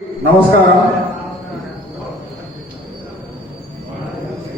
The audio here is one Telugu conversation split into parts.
నమస్కారం.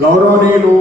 గౌరవనీయులు,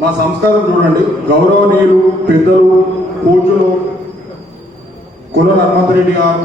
మా సంస్కారం చూడండి. గౌరవనీయులు పెద్దలు పూజలు కొల్లు హనుమంతరెడ్డి గారు,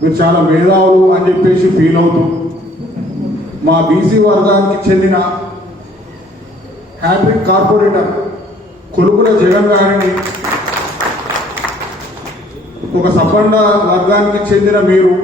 మీరు చాలా మేధావులు అని చెప్పేసి ఫీల్ అవుతూ మా బీసీ వర్గానికి చెందిన హ్యాపీ కార్పొరేటర్ కొలుకుల జగన్ గారిని, ఒక సబ్బండ వర్గానికి చెందిన మీరు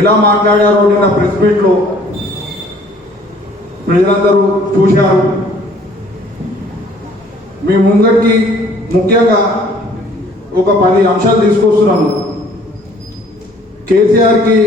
ఎలా మాట్లాడారో నిన్న ప్రెస్ మీట్లో ప్రజలందరూ చూశారు. మీ ముంగటికి ముఖ్యంగా ఒక 10 అంశాలు తీసుకొస్తున్నాను. కేసీఆర్కి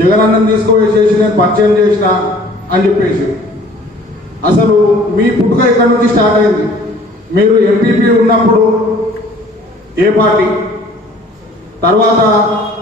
జగనన్నను తీసుకువేసేసి నేను పరిచయం చేసిన అని చెప్పేసి, అసలు మీ పుట్టుక ఎక్కడి నుంచి స్టార్ట్ అయింది? మీరు ఎంపీపీ ఉన్నప్పుడు ఏ పార్టీ, తర్వాత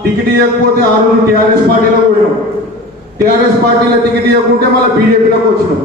టికెట్ ఇవ్వకపోతే ఆ రోజు టీఆర్ఎస్ పార్టీలో పోయినాం, టీఆర్ఎస్ పార్టీలో టికెట్ ఇవ్వకుంటే మళ్ళీ బీజేపీలోకి వచ్చినాం.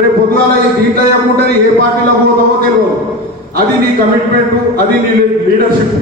రేపు పొద్దుగాల దీంట్లో ఇవ్వకుంటే ఏ పార్టీలో పోతావో తెలియదు. అది నీ కమిట్మెంట్, అది నీ లీడర్షిప్.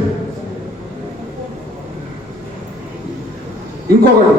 ఇంకొకటి,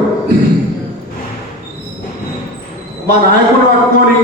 మా నాయకుడు పట్టుకొని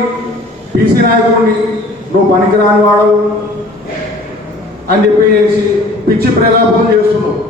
బీసీ నాయకుడిని నువ్వు పనికిరాని వాడవు అని చెప్పేసి పిచ్చి ప్రలాపం చేస్తున్నావు.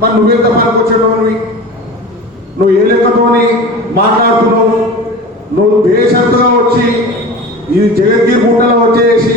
మరి నువ్వెంత పనికి వచ్చేటోనివి? నువ్వు ఏ లెక్కతోని మాట్లాడుతున్నావు? నువ్వు బేషరతుగా వచ్చి ఇది జగద్గిరి గుంటలో వచ్చేసి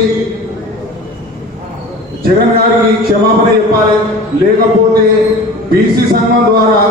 జగన్ గారికి క్షమాపణ చెప్పాలి, లేకపోతే బీసీ సంఘం ద్వారా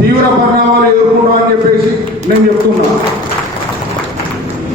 తీవ్ర పరిణామాలు ఎదుర్కొంటావు అని చెప్పేసి నేను చెప్తున్నా.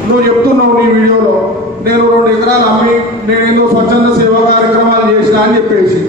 నువ్వు చెప్తున్నావు నీ వీడియోలో, నేను 2 ఎకరాలు అమ్మి నేనేదో స్వచ్ఛంద సేవా కార్యక్రమాలు చేసిన అని చెప్పేసి.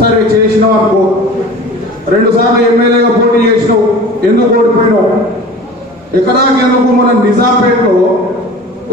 సరే, చేసినావు అనుకో. 2 సార్లు ఎమ్మెల్యేగా పోటీ చేసినావు, ఎందుకు ఓడిపోయినావు? ఎకరాకి ఎందుకు? మన నిజాంపేటలో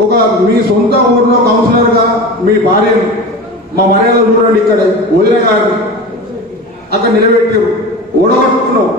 ఒక మీ సొంత ఊర్లో కౌన్సిలర్గా మీ భార్యను, మా మర్యాద చూడండి, ఇక్కడ వదిలే గారిని అక్కడ నిలబెట్టారు, ఓడగొట్టుకున్నావు.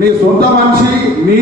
నీ సొంత మనిషి నీ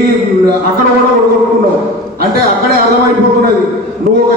అక్కడ కూడా ఓడగొట్టుకున్నావు. అంటే అక్కడే అర్థమైపోతున్నది నువ్వు ఒక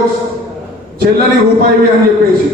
చెల్లని రూపాయివి అని చెప్పేసి.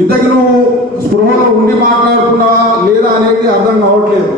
ఇంతకు నువ్వు స్పృహలో ఉండి మాట్లాడుతున్నావా లేదా అనేది అర్థం కావట్లేదు.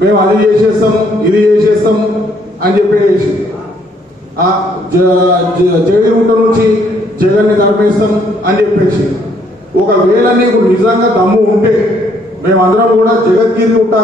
మేము అది చేసేస్తాము, ఇది చేసేస్తాము అని చెప్పేసి జగన్గుంట నుంచి జగన్ని తరపేస్తాం అని చెప్పేసి. ఒకవేళ నీకు నిజంగా దమ్ము ఉంటే మేమందరం కూడా జగద్గిరిగుట్ట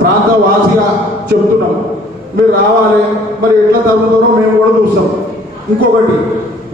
ప్రాంత వాసిగా చెప్తున్నాం, మీరు రావాలి. మరి ఎట్లా తరుగుతారో మేము కూడా చూస్తాం. ఇంకొకటి,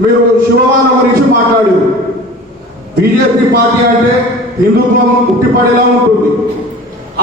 మీరు శివమానం గురించి మాట్లాడారు. బీజేపీ పార్టీ అంటే హిందుత్వం పుట్టిపడేలా ఉంటుంది.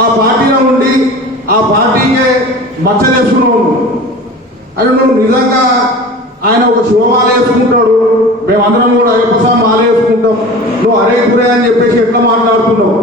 ఆ పార్టీలో ఉండి ఆ పార్టీకే మచ్చ చేసుకున్నావు. అది నువ్వు నిజంగా ఆయన ఒక శివమాల వేసుకుంటాడు, మేమందరం కూడా అయ్యప్ప మాల వేసుకుంటాం, నువ్వు అరే గురే అని చెప్పేసి ఎట్లా మాట్లాడుతున్నావు?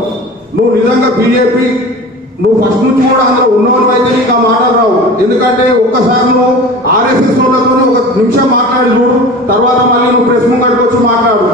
నువ్వు నిజంగా బీజేపీ, నువ్వు ఫస్ట్ నుంచి కూడా అందులో ఉన్నవాళ్ళు అయితే నీకు ఆ మాటలు రావు. ఎందుకంటే ఒక్కసారి నువ్వు ఆర్ఎస్ఎస్ వాళ్ళతో 1 నిమిషం మాట్లాడి చూడు, తర్వాత మళ్ళీ నువ్వు ప్రెస్ ముంగడికి వచ్చి మాట్లాడు.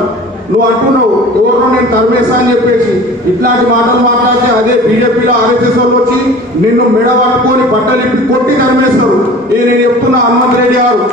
నువ్వు అంటున్నావు ఎవరినో నేను తరిమేస్తా అని చెప్పేసి. ఇట్లాంటి మాటలు మాట్లాడితే అదే బీజేపీలో ఆర్ఎస్ఎస్ వాళ్ళు వచ్చి నిన్ను మెడ పట్టుకొని బట్టలు ఇప్పి కొట్టి తరిమేస్తారు. ఇది నేను చెప్తున్నా హనుమంతరెడ్డి గారు.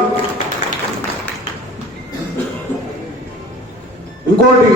ఇంకోటి,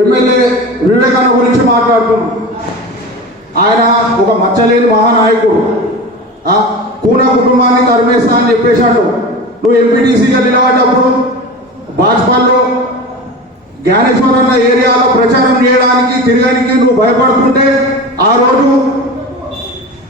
ఎమ్మెల్యే వివేకానంద గురించి మాట్లాడుతున్నాను. ఆయన ఒక మచ్చలేని మహానాయకుడు. కూన కుటుంబాన్ని తరిమేస్తా అని చెప్పేశాడు. నువ్వు ఎంపీటీసీగా నిలబడ్డప్పుడు బాజ్పాల్లో జ్ఞానేశ్వరన్న ఏరియాలో ప్రచారం చేయడానికి తిరగడానికి నువ్వు భయపడుతుంటే, ఆ రోజు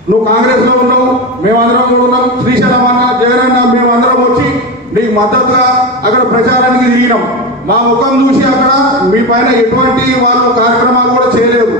నువ్వు కాంగ్రెస్లో ఉన్నావు, మేమందరం కూడా ఉన్నాం, శ్రీశైలం అన్న, జగనన్న, మేమందరం వచ్చి నీకు మద్దతుగా అక్కడ ప్రచారానికి తిరిగినాం. మా ముఖం చూసి అక్కడ మీ పైన ఎటువంటి వాళ్ళు కార్యక్రమాలు కూడా చేయలేదు.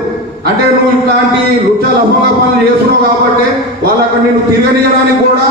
అంటే నువ్వు ఇట్లాంటి లుచ్చ లఫంగా పనులు చేస్తున్నావు కాబట్టి వాళ్ళు అక్కడ నిన్ను తిరగనియడానికి కూడా,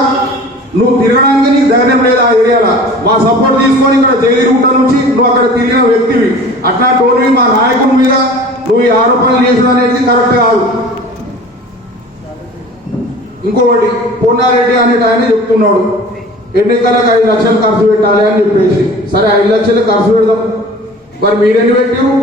నువ్వు తిరగడానికి నీకు ధైర్యం లేదు ఆ ఏరియాలో. మా సపోర్ట్ తీసుకొని ఇక్కడ జైలుగుంట నుంచి నువ్వు అక్కడ తిరిగిన వ్యక్తివి. అట్లాంటి మా నాయకుడి మీద నువ్వు ఈ ఆరోపణలు చేసిన అనేది కరెక్ట్ కాదు. ఇంకొకటి, పొన్నారెడ్డి అనేటి ఆయన చెప్తున్నాడు ఎన్నికలకు 5 లక్షలు ఖర్చు పెట్టాలి అని చెప్పేసి. సరే, 5 లక్షలు ఖర్చు పెడదాం. మరి మీరెన్ని పెట్టారు?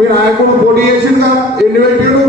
మీ నాయకుడు పోటీ చేసింది కదా, ఎన్ని పెట్టాడు?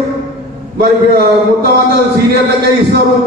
మరి మొత్తం అంతా సీనియర్లకే ఇస్తారు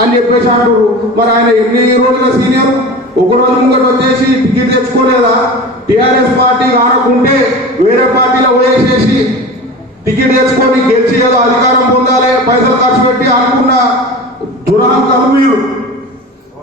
అని చెప్పేసి అంటారు. మరి ఆయన ఎన్ని రోజులుగా సీనియర్? 1 రోజు ముంగట వచ్చేసి టికెట్ తెచ్చుకోలేదా? టీఆర్ఎస్ పార్టీ ఆడకుంటే వేరే పార్టీలో పోయేసేసి టికెట్ వేసుకొని గెలిచి ఏదో అధికారం పొందాలి, పైసలు ఖర్చు పెట్టి అనుకున్న దురహంకాలు మీరు.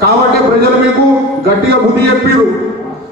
కాబట్టి ప్రజలు మీకు గట్టిగా బుద్ధి చెప్పారు.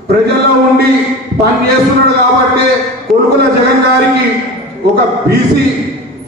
ప్రజల్లో ఉండి పని చేస్తున్నాడు కాబట్టి కొలుకుల జగన్ గారికి ఒక బీసీ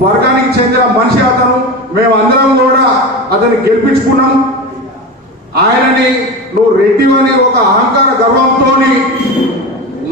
వర్గానికి చెందిన మనిషి అతను. మేమందరం కూడా అతన్ని గెలిపించుకున్నాం. ఆయనని నువ్వు రెడ్డి అని ఒక అహంకార గర్వంతో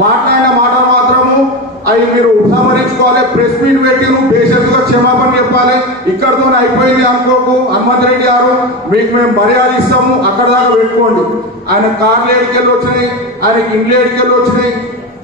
మాట్లాడిన మాటలు మాత్రము అవి మీరు ఉపసంహరించుకోవాలి. ప్రెస్ మీట్ పెట్టి నువ్వు పేషెంట్గా క్షమాపణ చెప్పాలి. ఇక్కడితో అయిపోయింది అనుకోకు. హనుమంత్ రెడ్డి గారు మీకు మేము మర్యాద ఇస్తాము, అక్కడ దాకా పెట్టుకోండి. ఆయన కార్లు ఏడికెళ్ళి వచ్చినాయి, ఆయనకి ఇండ్లు ఏడికెళ్ళి వచ్చినాయి,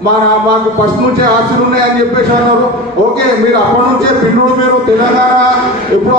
మాకు ఫస్ట్ నుంచే ఆస్తులు ఉన్నాయి అని చెప్పేసి అన్నారు. ఓకే, మీరు అప్పటి నుంచే పిల్లుడు మీరు తెలంగాణ ఇప్పుడు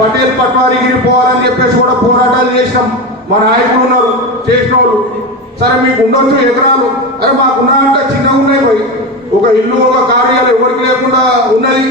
పటేల్ పట్వారిగిరి పోవాలని చెప్పేసి కూడా పోరాటాలు చేసినాం. మా నాయకులు ఉన్నారు చేసిన వాళ్ళు. సరే మీకు ఉండొచ్చు ఎకరాలు, అరే మాకున్నా అంటే చిన్నగా ఉన్నాయి పోయి ఒక ఇల్లు ఒక కార్యాలయం ఎవరికి లేకుండా ఉన్నది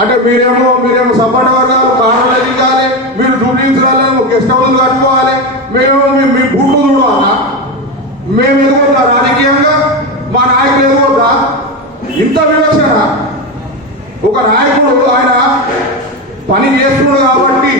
అంటే మీరేమో సంపన్న వర్గాలు కారణాలు ఎదిగాలి, మీరు జూబ్లీసులు గెస్ట్ హౌస్లు కట్టుకోవాలి, మేము మీ బూట్లు చూడాలా, మేము ఎదుగుతా రాజకీయంగా మా నాయకులు ఎదుగుతా. ఇంత వివక్షణ. ఒక నాయకుడు ఆయన పని చేస్తున్నాడు కాబట్టి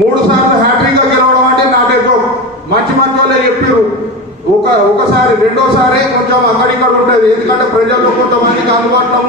3 సార్లు హ్యాట్రిక్గా గెలవడం అంటే నాటేకో మంచి వాళ్ళే చెప్పారు. ఒకసారి రెండోసారి కొంచెం అక్కడిక్కడ ఉంటుంది. ఎందుకంటే ప్రజల్లో కొంతమందికి అందుబాటులో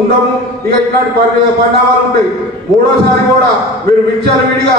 ఉండము, ఇక ఇట్లాంటి పరిణామాలు ఉంటాయి. 3ఓసారి కూడా మీరు విడిగా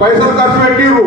పైసలు ఖర్చు పెట్టిర్రు.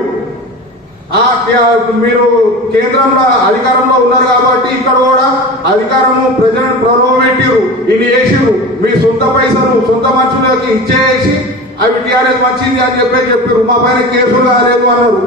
మీరు కేంద్రంలో అధికారంలో ఉన్నారు కాబట్టి ఇక్కడ కూడా అధికారము ప్రజలను ప్రలోభపెట్టిర్రు. ఇది చేసిర్రు. మీ సొంత పైసలు సొంత మనుషులకి ఇచ్చేసి అవి టీఆర్ఎస్ మంచిది అని చెప్పారు. మా పైన కేసులు కాలేదు అన్నారు.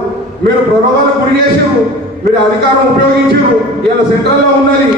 మీరు ప్రలోభాలకు గురి చేసిర్రు. మీరు అధికారం ఉపయోగించారు. ఇలా సెంట్రల్లో ఉన్నది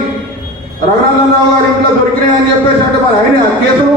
రఘునందన్ రావు గారి ఇంట్లో దొరికినాయి అని చెప్పేసి అంటే మరి ఆయన కేసులు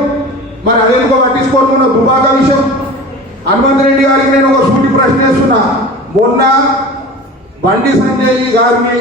మరి అదెందుకో పట్టించుకోకుండా దుబాక విషయం. హనుమంత్ రెడ్డి గారికి నేను ఒక సూటి ప్రశ్న వేస్తున్నా. మొన్న బండి సంజయ్ గారిని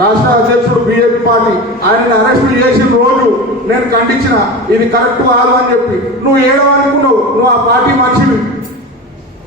రాష్ట్ర అధ్యక్షుడు బీజేపీ పార్టీ ఆయనని అరెస్ట్ చేసిన రోజు నేను ఖండించిన, ఇది కరెక్ట్ కాదు అని చెప్పి. నువ్వు ఏడవనుకున్నావు, నువ్వు ఆ పార్టీ మనిషివి.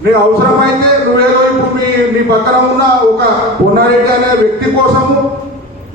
నీకు అవసరమైతే నువ్వేదో ఇప్పుడు నీ పక్కన ఉన్న ఒక పొన్నారెడ్డి అనే వ్యక్తి కోసము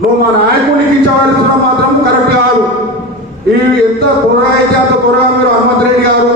నువ్వు మా నాయకుడికి ఇచ్చవలసిన మాత్రం కరెక్ట్ కాదు. ఇవి ఎంత త్వరగా అయితే అంత త్వరగా మీరు హనుమంత్ రెడ్డి గారు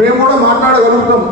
మేము కూడా మాట్లాడగలుగుతాం.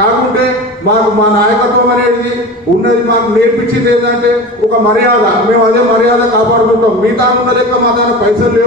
కాకుంటే మాకు మా నాయకత్వం అనేది ఉన్నది. మాకు నేర్పించింది ఏంటంటే ఒక మర్యాద. మేము అదే మర్యాద కాపాడుకుంటాం. మిగతా ఉన్న లెక్క మా దాని పైసలు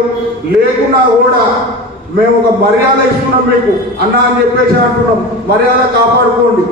లేకున్నా కూడా మేము ఒక మర్యాద ఇస్తున్నాం మీకు అన్న అని చెప్పేసి అంటున్నాం. మర్యాద కాపాడుకోండి.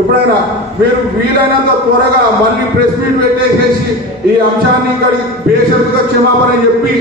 ఎప్పుడైనా మీరు వీలైనంత త్వరగా మళ్ళీ ప్రెస్ మీట్ పెట్టేసేసి ఈ అంశాన్ని ఇక్కడికి బేషరతుగా క్షమాపణ చెప్పి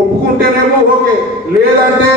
ఒప్పుకుంటేనేమో ఓకే, లేదంటే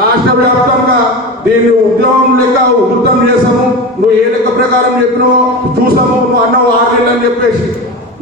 రాష్ట్ర వ్యాప్తంగా దీన్ని ఉద్యోగం లెక్క ఉధృతం చేసాము. నువ్వు ఏ లెక్క ప్రకారం చెప్పినావో చూసాము. నువ్వు అన్నావు 6 నెలలు అని చెప్పేసి.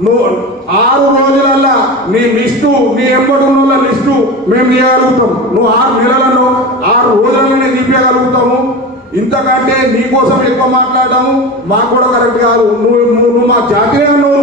నువ్వు 6 రోజులల్లా నీ లిస్టు, నీ ఎంబడి ఉన్న లిస్టు మేము తీయగలుగుతాం. నువ్వు 6 నెలలను 6 రోజులనే తీయగలుగుతాము. ఇంతకంటే నీకోసం ఎక్కువ మాట్లాడము మాకు కూడా కరెక్ట్ కాదు. నువ్వు మా జాతీయ నువ్వు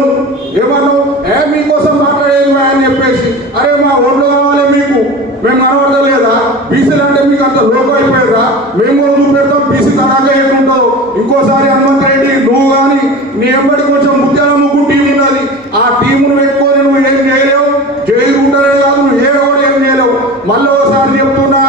ఏమన్నావు, మీకోసం మాట్లాడేది అని చెప్పేసి. అరే మా ఓట్లు కావాలి మీకు, మేము మనవడదా లేదా? బీసీలు అంటే మీకు అంత లోకం అయిపోయారా? మేము కూడా చూపెడతాం బీసీ తనాగా ఏముంటుందో. ఇంకోసారి హనుమంత్ రెడ్డి నువ్వు కానీ నీ ఎంబడి కొంచెం ముత్యాల ముగ్గు టీం ఉన్నది. ఆ టీమును పెట్టుకొని నువ్వు ఏం చేయలేవు. జైలుకుంటానే కాదు, నువ్వు కూడా ఏం చేయలేవు. మళ్ళీ ఒకసారి చెప్తున్నా,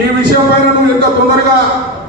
ఈ విషయం పైన నువ్వు ఎంత తొందరగా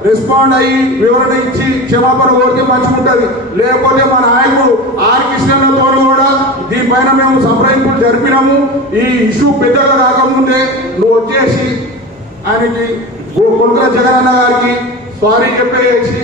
రెస్పాండ్ అయ్యి వివరణ ఇచ్చి క్షమాపణ కోరితే మంచిగుంటుంది. లేకపోతే మా నాయకుడు ఆర్ కృష్ణతో కూడా దీనిపైన మేము సంప్రదింపులు జరిపినాము. ఈ ఇష్యూ పెద్దగా కాకముందే నువ్వు వచ్చేసి ఆయనకి కొనుగోల జగనన్న గారికి సారీ చెప్పేసి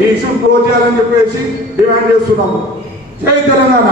ఈ ఇష్యూ క్లోజ్ చేయాలని చెప్పేసి డిమాండ్ చేస్తున్నాము. జై తెలంగాణ.